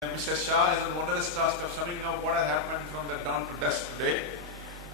Mr. Shah has a modest task of summing up what has happened from the dawn to dusk today.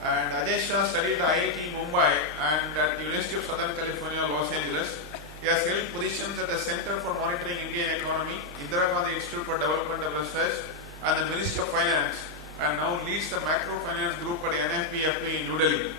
And Ajay Shah studied at IIT Mumbai and at University of Southern California, Los Angeles. He has held positions at the Center for Monitoring Indian Economy, Indira Gandhi Institute for Developmental Research, and the Ministry of Finance, and now leads the Macro Finance Group at NFPFP in New Delhi.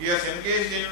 He has engaged in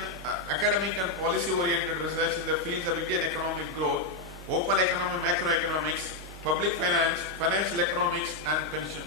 academic and policy-oriented research in the fields of Indian economic growth, open economy, macroeconomics, public finance, financial economics, and pension.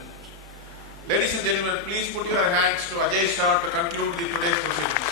Ladies and gentlemen, please put your hands to Ajay Shah to conclude the today's proceedings.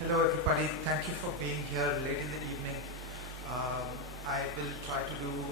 Hello everybody, thank you for being here late in the evening. I will try to do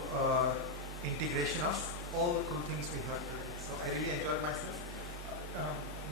integration of all the cool things we heard today. So I really enjoyed myself.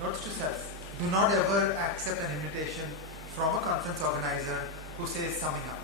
Notes to self. Do not ever accept an invitation from a conference organizer who says summing up.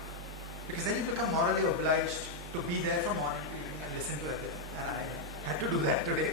Because then you become morally obliged to be there from morning to evening and listen to everything. And I had to do that today.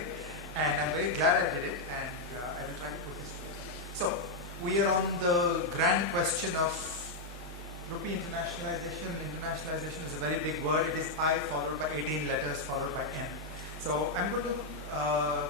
And I'm very glad I did it, and I will try to put this together. So, we are on the grand question of rupee internationalization. Internationalization is a very big word. It is I followed by 18 letters followed by N. So, I'm going to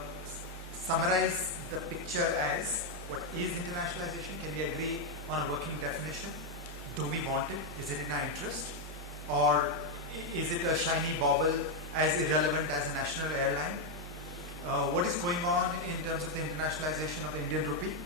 summarize the picture as what is internationalization? Can we agree on a working definition? Do we want it? Is it in our interest? Or is it a shiny bauble as irrelevant as a national airline? What is going on in terms of the internationalization of the Indian rupee?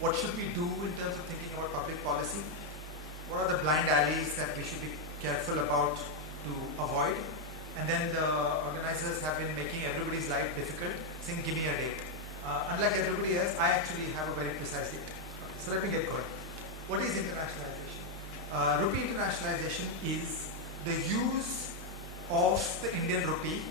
What should we do in terms of thinking about public policy? What are the blind alleys that we should be careful about to avoid? And then the organizers have been making everybody's life difficult, saying give me a date. Unlike everybody else, I actually have a very precise date. Okay, so let me get going. What is internationalization? Rupee internationalization is the use of the Indian rupee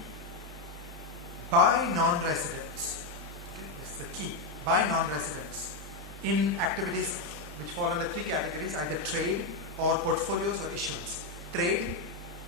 by non-residents. Okay, that's the key. By non-residents in activities which fall under three categories, either trade or portfolios or issuance. Trade,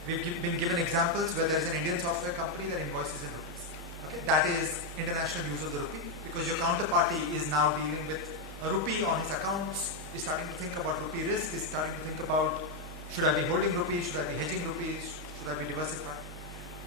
we've been given examples where there is an Indian software company that invoices in rupees. Okay, that is international use of the rupee, because your counterparty is now dealing with a rupee on its accounts, is starting to think about rupee risk, is starting to think about should I be holding rupees, should I be hedging rupees, should I be diversifying.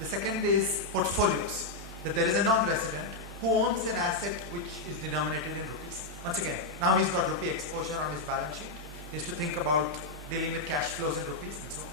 The second is portfolios, that there is a non-resident who owns an asset which is denominated in rupees. Once again, now he's got rupee exposure on his balance sheet, he has to think about dealing with cash flows in rupees and so on.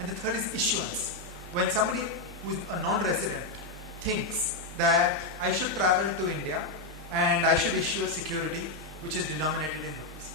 And the third is issuance. When somebody who is a non-resident thinks that I should travel to India and I should issue a security which is denominated in rupees.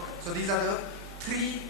Okay. So these are the three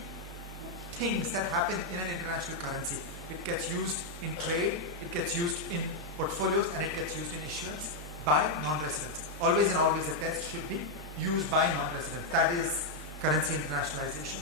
things that happen in an international currency. It gets used in trade, it gets used in portfolios, and it gets used in issuance by non-residents. Always and always a test should be used by non-residents. That is currency internationalization.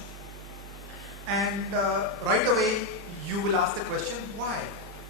And right away you will ask the question, why?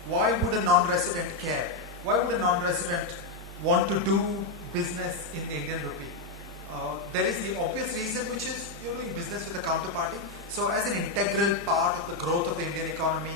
Why would a non-resident care? Why would a non-resident want to do business in the Indian rupee? There is the obvious reason, which is you're doing business with a counterparty. So as an integral part of the growth of the Indian economy,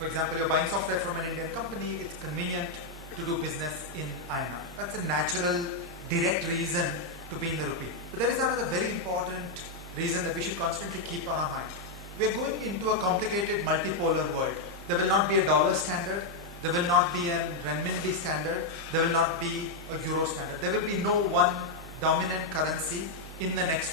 for example, you're buying software from an Indian company, it's convenient to do business in INR. That's a natural, direct reason to be in the rupee. But there is another very important reason that we should constantly keep on our mind. We're going into a complicated multipolar world. There will not be a dollar standard, there will not be a renminbi standard, there will not be a euro standard. There will be no one dominant currency in the next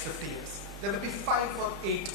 50 years. There will be 5 or 8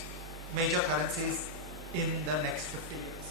major currencies in the next 50 years.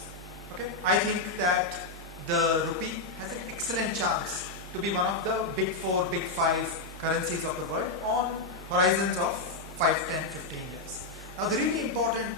Okay? I think that the rupee has an excellent chance to be one of the big 4, big 5 currencies of the world on horizons of 5, 10, 15 years. Now the really important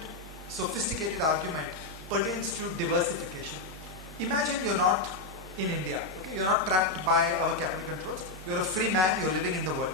sophisticated argument pertains to diversification. Imagine you're not in India, okay? You're not trapped by our capital controls. You're a free man, you're living in the world.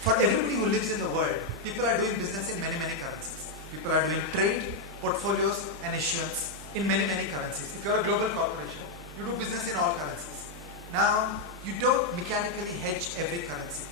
For everybody who lives in the world, people are doing business in many, many currencies. People are doing trade, portfolios, and issuance in many, many currencies. If you're a global corporation, you do business in all currencies. Now, you don't mechanically hedge every currency.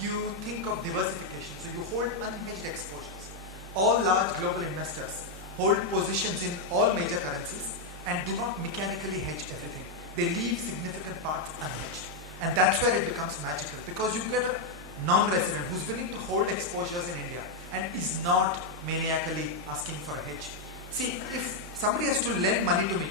You think of diversification. So you hold unhedged exposures. All large global investors hold positions in all major currencies and do not mechanically hedge everything. They leave significant parts unhedged. And that's where it becomes magical, because you get a non-resident who's willing to hold exposures in India and is not maniacally asking for a hedge. See, if somebody has to lend money to me,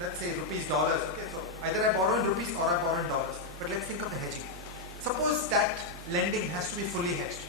let's say rupees, dollars, okay, so either I borrow in rupees or I borrow in dollars, but let's think of the hedging. Suppose that lending has to be fully hedged,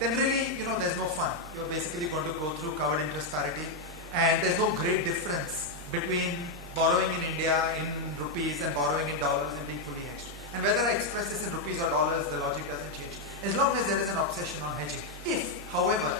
then really, there's no fun. You're basically going to go through covered interest parity, and there's no great difference between borrowing in India in rupees and borrowing in dollars and being fully hedged. And whether I express this in rupees or dollars, the logic doesn't change, as long as there is an obsession on hedging. If, however,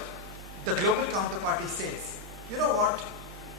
the global counterparty says, you know what,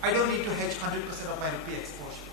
I don't need to hedge 100% of my rupee exposure.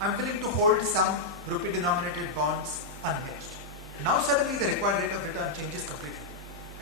I'm willing to hold some rupee denominated bonds unhedged. Now suddenly the required rate of return changes completely,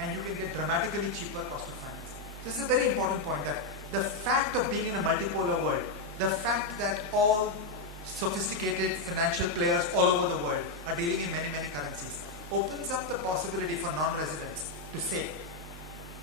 and you can get dramatically cheaper cost of finance. This is a very important point, that the fact of being in a multipolar world, the fact that all sophisticated financial players all over the world are dealing in many, many currencies, opens up the possibility for non-residents to say,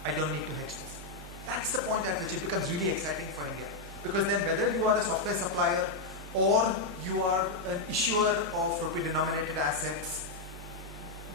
I don't need to hedge this. That's the point at which it becomes really exciting for India. Because then whether you are a software supplier or you are an issuer of rupee denominated assets,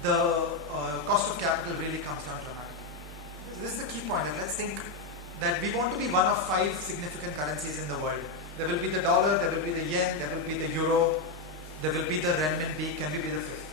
the cost of capital really comes down dramatically. This is the key point, and let's think that we want to be one of 5 significant currencies in the world. There will be the dollar, there will be the yen, there will be the euro, there will be the renminbi. Can we be the 5th?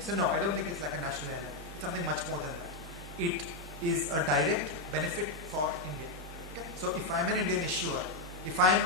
So no, I don't think it's like a national airline. It's something much more than that. It is a direct benefit for India. Okay? So if I'm an Indian issuer, if I'm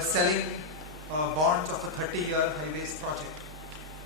selling bonds of a 30-year highways project,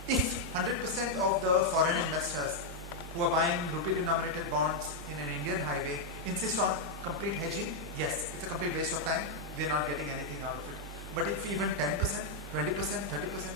if 100% of the foreign investors who are buying rupee-denominated bonds in an Indian highway insist on complete hedging, yes, it's a complete waste of time. We're not getting anything out of it. But if even 10%, 20%, 30%,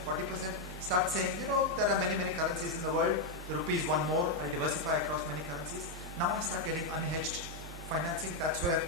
40% start saying, there are many, many currencies in the world, the rupee is one more, I diversify across many currencies, now I start getting unhedged financing. That's where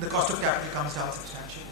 the cost of capital comes down substantially.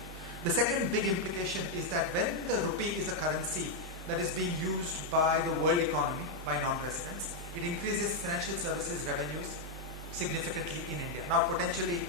The second big implication is that when the rupee is a currency that is being used by the world economy, by non-residents, it increases financial services revenues significantly in India. Now potentially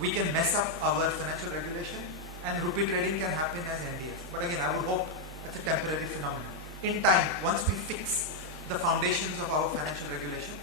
we can mess up our financial regulation and rupee trading can happen as NDF. But again, I would hope that's a temporary phenomenon. In time, once we fix the foundations of our financial regulation,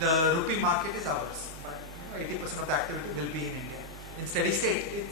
the rupee market is ours. But 80% of the activity will be in India. In steady state,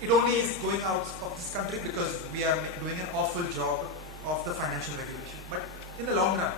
it only is going out of this country because we are doing an awful job of the financial regulation. But in the long run,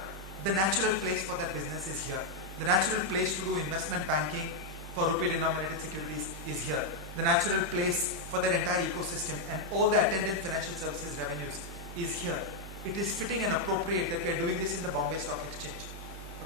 the natural place for that business is here. The natural place to do investment banking for rupee-denominated securities is here. The natural place for that entire ecosystem and all the attendant financial services revenues is here. It is fitting and appropriate that we are doing this in the Bombay Stock Exchange.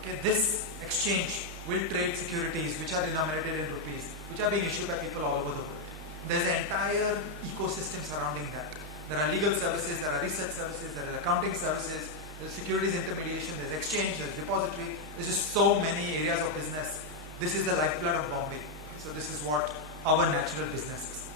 Okay, this exchange will trade securities which are denominated in rupees, which are being issued by people all over the world. There's an entire ecosystem surrounding that. There are legal services, there are research services, there are accounting services, there's securities intermediation, there's exchange, there's depository, there's just so many areas of business. This is the lifeblood of Bombay. So this is what our natural business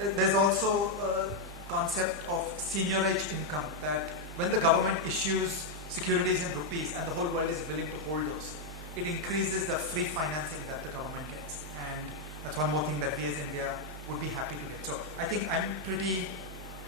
is. There's also a concept of seniorage income, that when the government issues securities in rupees and the whole world is willing to hold those, it increases the free financing that the government gets. And that's one more thing that we as India would be happy to get. So I think I'm pretty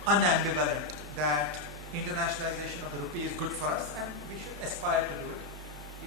unambivalent that internationalization of the rupee is good for us and we should aspire to do it.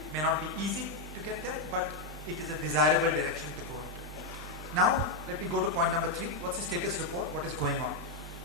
It may not be easy to get there, but it is a desirable direction to go into. Now, let me go to point number 3. What's the status report? What is going on?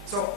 So,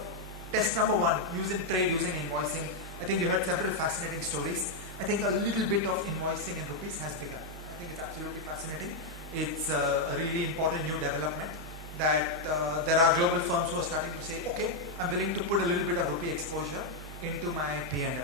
test number 1, using trade, using invoicing. I think you heard several fascinating stories. I think a little bit of invoicing in rupees has begun. I think it's absolutely fascinating. It's a really important new development that there are global firms who are starting to say, okay, I'm willing to put a little bit of rupee exposure into my P&L.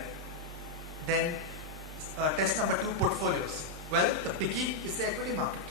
Then test number 2, portfolios. Well, the picky is the equity market.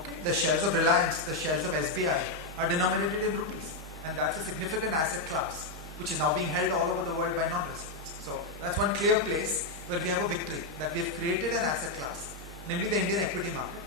Okay, the shares of Reliance, the shares of SBI are denominated in rupees, and that's a significant asset class which is now being held all over the world by non-residents. So that's one clear place where we have a victory, that we have created an asset class, namely the Indian equity market,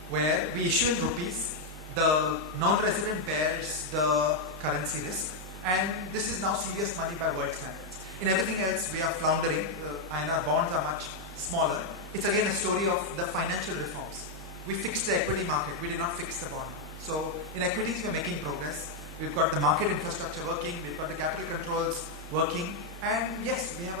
where we issue in rupees, the non-resident bears the currency risk, and this is now serious money by world standards. In everything else, we are floundering. INR bonds are much smaller. It's again a story of the financial reforms. We fixed the equity market, we did not fix the bond. So in equities, we're making progress. We've got the market infrastructure working, we've got the capital controls working, and yes, we have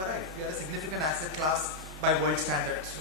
arrived. We are a significant asset class by world standards.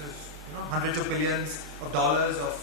hundreds of billions of dollars of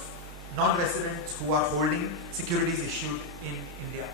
non-residents who are holding securities issued in India.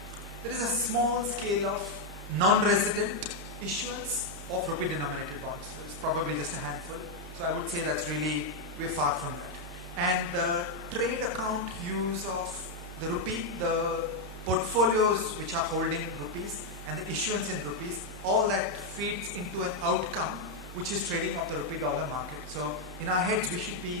There is a small scale of non-resident issuance of rupee-denominated bonds. It's probably just a handful. So I would say that's really, we're far from that. And the trade account use of the rupee, the portfolios which are holding rupees, and the issuance in rupees, all that feeds into an outcome which is trading of the rupee dollar market. So in our heads we should be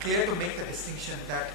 clear to make the distinction that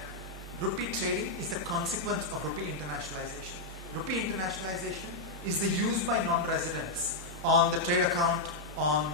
rupee trading is the consequence of rupee internationalization. Rupee internationalization is the use by non-residents on the trade account, on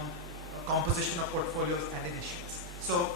composition of portfolios and in issuance. So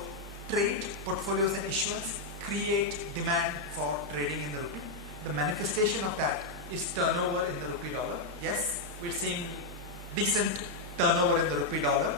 trade, portfolios and issuance create demand for trading in the rupee. The manifestation of that is turnover in the rupee dollar. Yes, we're seeing decent turnover in the rupee dollar.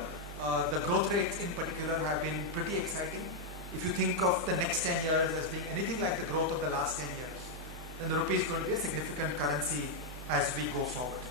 The growth rates in particular have been pretty exciting. If you think of the next 10 years as being anything like the growth of the last 10 years, then the rupee is going to be a significant currency as we go forward.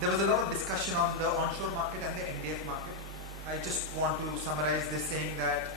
There was a lot of discussion on the onshore market and the NDF market. I just want to summarize this saying that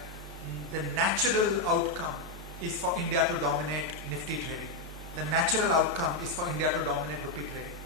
the natural outcome is for India to dominate Nifty trading. The natural outcome is for India to dominate rupee trading.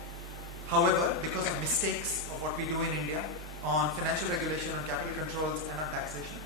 However, because of mistakes of what we do in India on financial regulation, on capital controls and on taxation,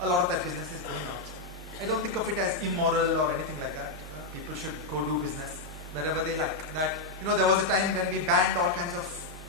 a lot of that business is going outside. I don't think of it as immoral or anything like that. People should go do business wherever they like. That, there was a time when we banned all kinds of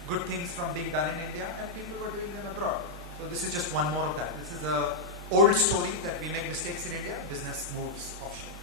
good things from being done in India and people were doing them abroad. So this is just one more of that. This is an old story that we make mistakes in India, business moves offshore.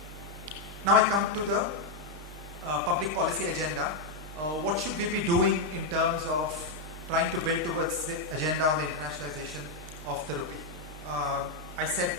Now I come to the public policy agenda. What should we be doing in terms of trying to build towards the agenda of the internationalization of the rupee? I said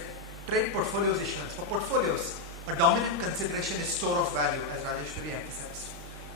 trade portfolios issuance. For portfolios, a dominant consideration is store of value, as Rajeshwari emphasized.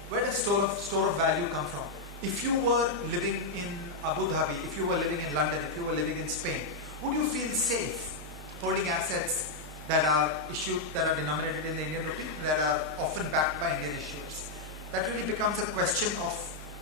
Where does store of value come from? If you were living in Abu Dhabi, if you were living in London, if you were living in Spain, would you feel safe holding assets that are issued, that are denominated in the Indian rupee, that are often backed by Indian issuers? That really becomes a question of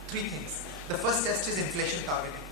three things. The first test is inflation targeting.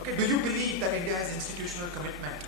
Okay, do you believe that India has institutional commitment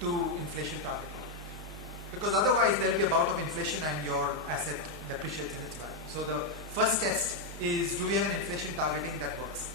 to inflation targeting? Because otherwise there will be a bout of inflation and your asset depreciates in its value. So the first test is, do we have an inflation targeting that works?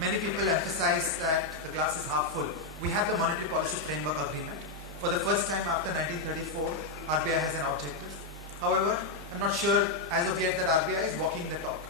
Many people emphasize that the glass is half full. We have the Monetary Policy Framework Agreement. For the first time after 1934, RBI has an objective. However, I'm not sure as of yet that RBI is walking the talk.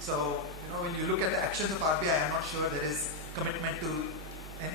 So, when you look at the actions of RBI, I'm not sure there is commitment to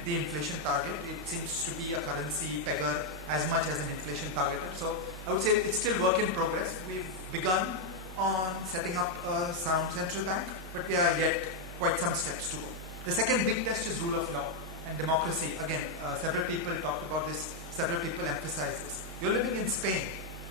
the inflation target. It seems to be a currency pegger as much as an inflation targeter. So I would say it's still work in progress. We've begun on setting up a sound central bank, but we are yet quite some steps to go. The second big test is rule of law and democracy. Again, several people talked about this, several people emphasize this. You're living in Spain.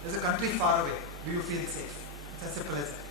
There's a country far away. Do you feel safe? It's as simple as that.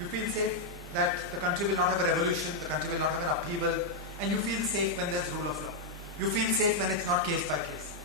You feel safe that the country will not have a revolution, the country will not have an upheaval, and you feel safe when there's rule of law. You feel safe when it's not case by case.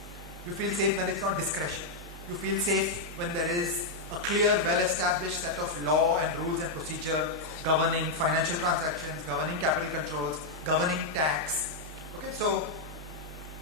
You feel safe when it's not discretion. You feel safe when there is a clear, well-established set of law and rules and procedure governing financial transactions, governing capital controls, governing tax. Okay, so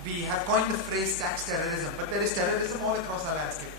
we have coined the phrase tax terrorism, but there is terrorism all across our landscape.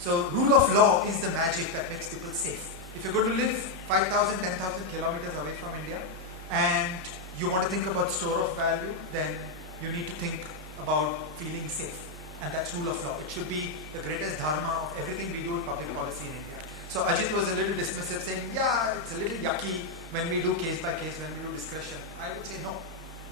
So rule of law is the magic that makes people safe. If you're going to live 5,000, 10,000 kilometers away from India and you want to think about store of value, then you need to think about feeling safe. And that's rule of law. It should be the greatest dharma of everything we do in public policy in India. So Ajit was a little dismissive, saying, yeah, it's a little yucky when we do case by case, when we do discretion. I would say no.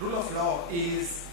Rule of law is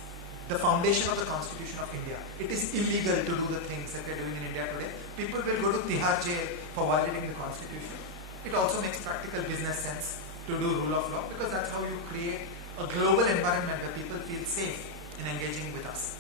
the foundation of the Constitution of India. It is illegal to do the things that we're doing in India today. People will go to Tihar jail for violating the Constitution. It also makes practical business sense to do rule of law, because that's how you create a global environment where people feel safe in engaging with us.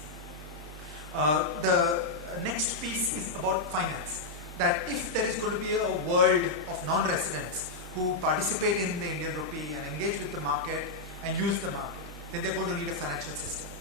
The next piece is about finance. That if there is going to be a world of non-residents who participate in the Indian rupee and engage with the market and use the market, then they're going to need a financial system.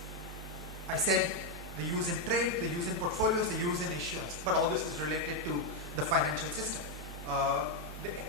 I said the use in trade, the use in portfolios, the use in issuance, but all this is related to the financial system.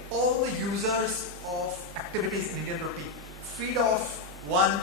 All the users of activities in Indian rupee feed off one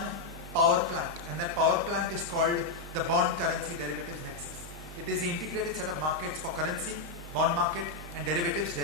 power plant, and that power plant is called the bond currency derivative nexus. It is the integrated set of markets for currency, bond market, and derivatives.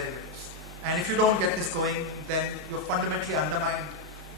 And if you don't get this going, then you've fundamentally undermined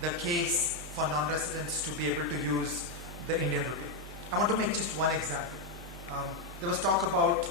the case for non-residents to be able to use the Indian rupee. I want to make just one example. There was talk about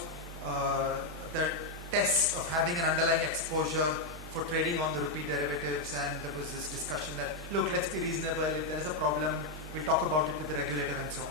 the test of having an underlying exposure for trading on the rupee derivatives, and there was this discussion that, look, let's be reasonable, if there is a problem, we'll talk about it with the regulator and so on.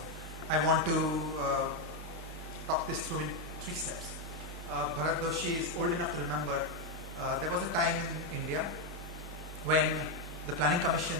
I want to talk this through in 3 steps. Bharat Doshi is old enough to remember there was a time in India when the Planning Commission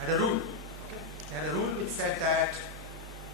had a rule. Okay? They had a rule which said that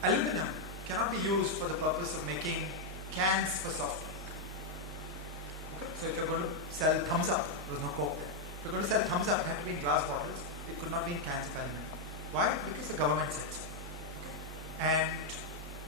aluminum cannot be used for the purpose of making cans for soft drink. Okay? So if you're going to sell Thumbs Up, there was no Coke there. If you're going to sell Thumbs Up, it had to be in glass bottles. It could not be in cans of aluminum. Why? Because the government said so. Okay? And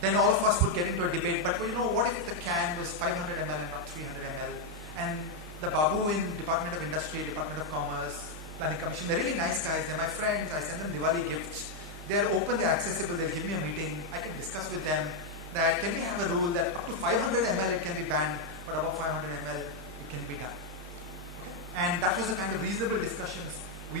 then all of us would get into a debate, but what if the can was 500 ml and not 300 ml? And the Babu in Department of Industry, Department of Commerce, Planning Commission, they're really nice guys, they're my friends, I send them Diwali gifts. They're open, they're accessible, they'll give me a meeting, I can discuss with them that can we have a rule that up to 500 ml it can be banned, but above 500 ml it can be done. Okay? And that was the kind of reasonable discussions we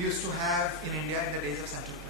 used to have in India in the days of central planning.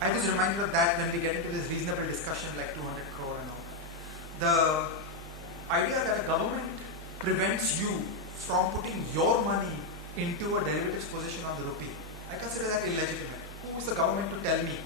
I was reminded of that when we get into this reasonable discussion like 200 crore and all that. The idea that a government prevents you from putting your money into a derivatives position on the rupee, I consider that illegitimate. Who is the government to tell me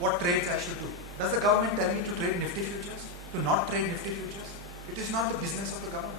what trades I should do? Does the government tell me to trade Nifty futures? To not trade Nifty futures? It is not the business of the government.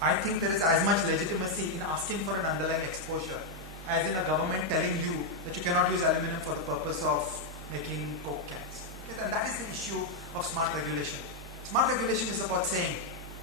I think there is as much legitimacy in asking for an underlying exposure as in a government telling you that you cannot use aluminum for the purpose of making Coke cans. Okay? And that is the issue of smart regulation. Smart regulation is about saying,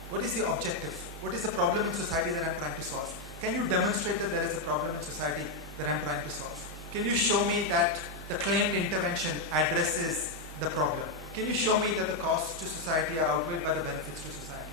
what is the objective? What is the problem in society that I'm trying to solve? Can you demonstrate that there is a problem in society that I'm trying to solve? Can you show me that the claimed intervention addresses the problem? Can you show me that the costs to society are outweighed by the benefits to society?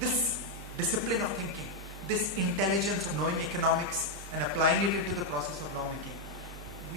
This discipline of thinking, this intelligence of knowing economics and applying it into the process of lawmaking.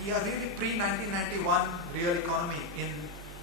We are really pre-1991 real economy in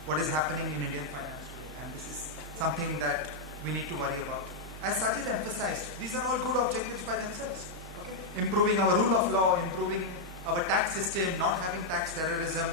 what is happening in Indian finance today, and this is something that we need to worry about. As Sajid emphasized, these are all good objectives by themselves. Okay? Improving our rule of law, improving our tax system, not having tax terrorism.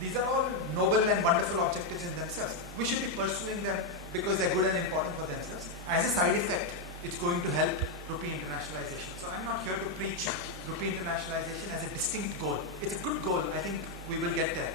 These are all noble and wonderful objectives in themselves. We should be pursuing them because they're good and important for themselves. As a side effect, it's going to help rupee internationalization. So I'm not here to preach rupee internationalization as a distinct goal. It's a good goal. I think we will get there.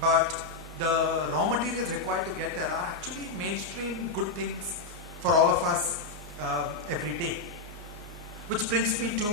But the raw materials required to get there are actually mainstream good things for all of us every day. Which brings me to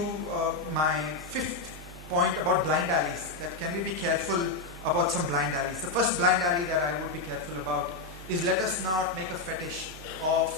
my 5th point about blind alleys. That can we be careful about some blind alleys? The first blind alley that I would be careful about is let us not make a fetish of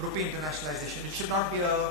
rupee internationalization. It should not be a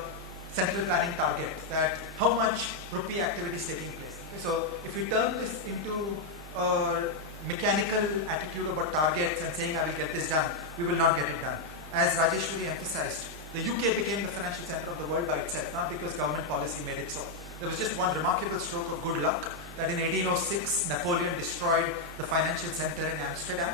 central planning target that how much rupee activity is taking place. Okay, so if we turn this into a mechanical attitude about targets and saying I will get this done, we will not get it done. As Rajeshwari emphasized, the UK became the financial center of the world by itself, not because government policy made it so. There was just one remarkable stroke of good luck that in 1806 Napoleon destroyed the financial center in Amsterdam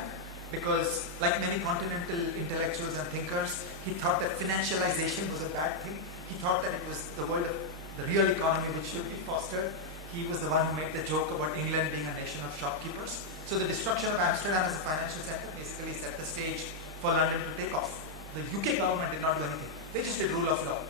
because, like many continental intellectuals and thinkers, he thought that financialization was a bad thing. He thought that it was the world of the real economy which should be fostered. He was the one who made the joke about England being a nation of shopkeepers. So the destruction of Amsterdam as a financial center basically set the stage for London to take off. The UK government did not do anything. They just did rule of law.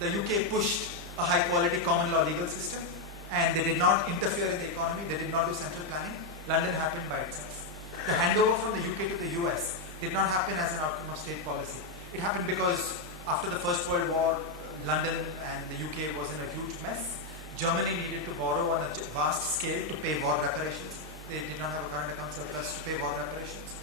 The UK pushed a high quality common law legal system and they did not interfere in the economy. They did not do central planning. London happened by itself. The handover from the UK to the US did not happen as an outcome of state policy. It happened because after the First World War, London and the UK was in a huge mess. Germany needed to borrow on a vast scale to pay war reparations. They did not have a current account surplus to pay war reparations.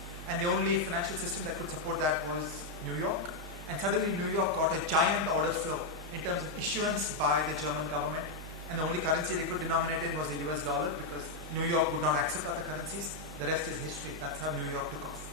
And the only financial system that could support that was New York. And suddenly New York got a giant order flow in terms of issuance by the German government. And the only currency they could denominate in was the US dollar because New York would not accept other currencies. The rest is history. That's how New York took off.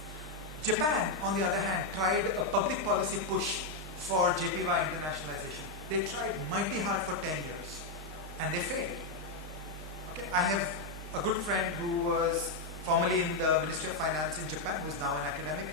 Japan, on the other hand, tried a public policy push for JPY internationalization. They tried mighty hard for 10 years and they failed. Okay? I have a good friend who was formerly in the Ministry of Finance in Japan, who's now an academic.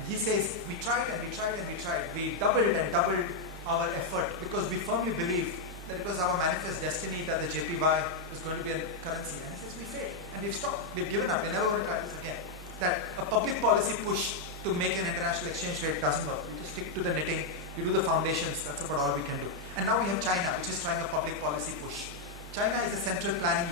And he says, we tried and we tried and we tried. We doubled and doubled our effort because we firmly believe that it was our manifest destiny that the JPY was going to be a currency. And he says, we failed and we've stopped. We've given up. We're never going to try this again. That a public policy push to make an international exchange rate doesn't work. You just stick to the knitting, you do the foundations, that's about all we can do. And now we have China, which is trying a public policy push. China is a central planning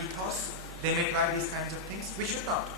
ethos. They may try these kinds of things. We should not.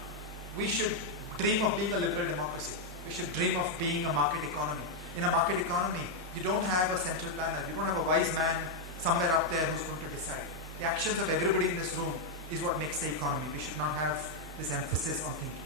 We should dream of being a liberal democracy. We should dream of being a market economy. In a market economy, you don't have a central planner. You don't have a wise man somewhere up there who's going to decide. The actions of everybody in this room is what makes the economy. We should not have this emphasis on thinking.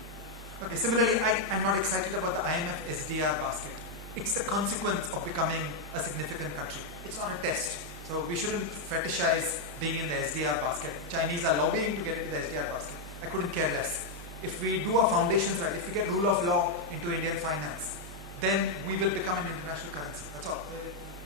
Okay, similarly, I'm not excited about the IMF SDR basket. It's the consequence of becoming a significant country. It's not a test. So we shouldn't fetishize being in the SDR basket. Chinese are lobbying to get into the SDR basket. I couldn't care less. If we do our foundations right, if we get rule of law into Indian finance, then we will become an international currency. That's all.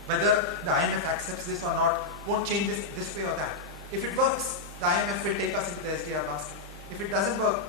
Whether the IMF accepts this or not won't change this way or that. If it works, the IMF will take us into the SDR basket. If it doesn't work,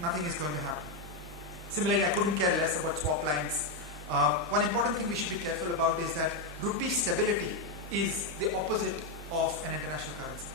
nothing is going to happen. Similarly, I couldn't care less about swap lines. One important thing we should be careful about is that rupee stability is the opposite of an international currency.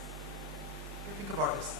Think about this.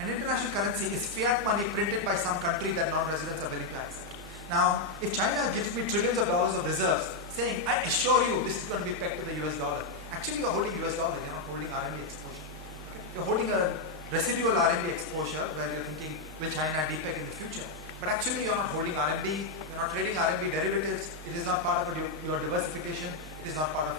An international currency is fiat money printed by some country that non-residents are willing to accept. Now, if China gives me trillions of dollars of reserves, saying, I assure you this is going to be pegged to the US dollar. Actually, you're holding US dollar, you're not holding RMB exposure. Okay? You're holding a residual RMB exposure where you're thinking, will China depeg in the future? But actually, you're not holding RMB, you're not trading RMB derivatives, it is not part of your diversification, it is not part of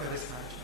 your risk management.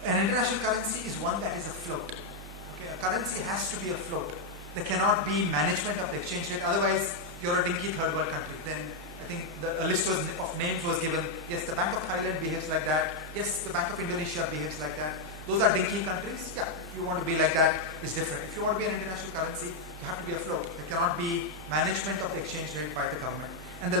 An international currency is one that is afloat. Okay? A currency has to be afloat. There cannot be management of the exchange rate, otherwise you're a dinky third world country. Then I think a list of names was given. Yes, the Bank of Thailand behaves like that. Yes, the Bank of Indonesia behaves like that. Those are dinky countries. Yeah, if you want to be like that, it's different. If you want to be an international currency, you have to be afloat. There cannot be management of the exchange rate by the government. And the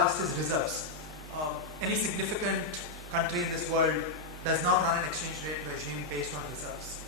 last is reserves. Any significant country in this world does not run an exchange rate regime based on reserves.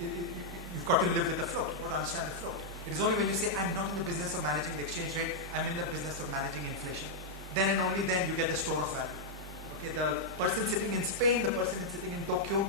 You've got to live with the float. You've got to understand the float. It is only when you say, I'm not in the business of managing the exchange rate, I'm in the business of managing inflation. Then and only then you get the store of value. Okay, the person sitting in Spain, the person sitting in Tokyo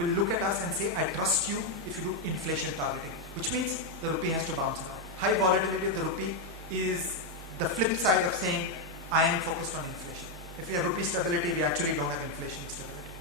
will look at us and say, I trust you if you do inflation targeting, which means the rupee has to bounce around. High volatility of the rupee is the flip side of saying, I am focused on inflation. If we have rupee stability, we actually don't have inflation stability.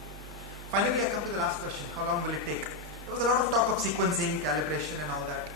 Finally, I come to the last question. How long will it take? There was a lot of talk of sequencing, calibration and all that.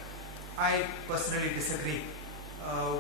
I personally disagree.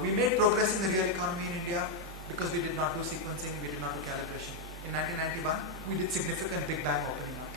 We made progress in the real economy in India because we did not do sequencing, we did not do calibration. In 1991, we did significant Big Bang opening up.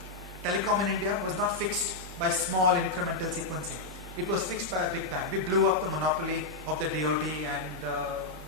Telecom in India was not fixed by small incremental sequencing. It was fixed by a Big Bang. We blew up the monopoly of the DOT and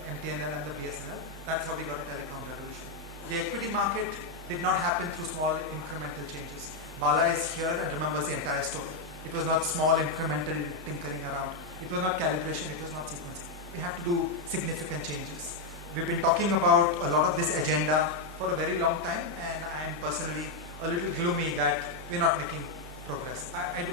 MTNL and the BSNL. That's how we got a telecom revolution. The equity market did not happen through small incremental changes. Bala is here and remembers the entire story. It was not small incremental tinkering around. It was not calibration, it was not sequencing. We have to do significant changes. We've been talking about a lot of this agenda for a very long time, and I am personally a little gloomy that we're not making progress. I do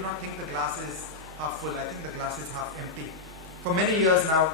not think the glass is half full. I think the glass is half empty. For many years now,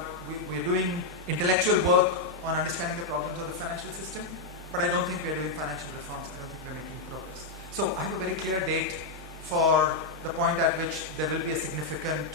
we're doing intellectual work on understanding the problems of the financial system, but I don't think we're doing financial reforms. I don't think we're making progress. So I have a very clear date for the point at which there will be a significant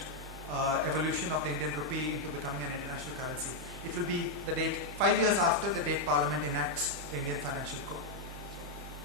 evolution of the Indian rupee into becoming an international currency. It will be the date 5 years after the date Parliament enacts the Indian Financial Code.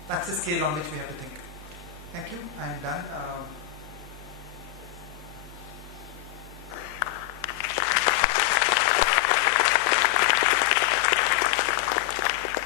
That's the scale on which we have to think. Thank you. I am done.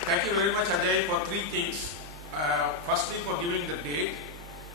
Thank you very much, Ajay, for three things. Firstly, for giving the date.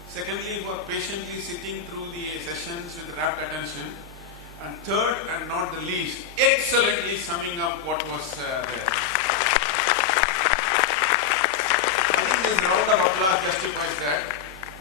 Secondly, for patiently sitting through the sessions with rapt attention. And third, and not the least, excellently summing up what was there. I think this round of applause justifies that.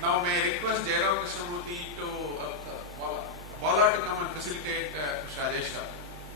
Now, may I request Jairam Krishnamurthy to Bala to come and facilitate Rajesh.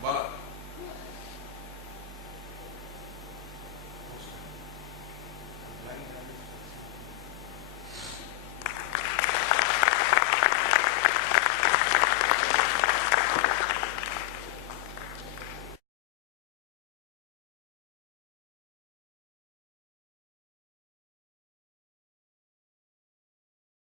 Bala.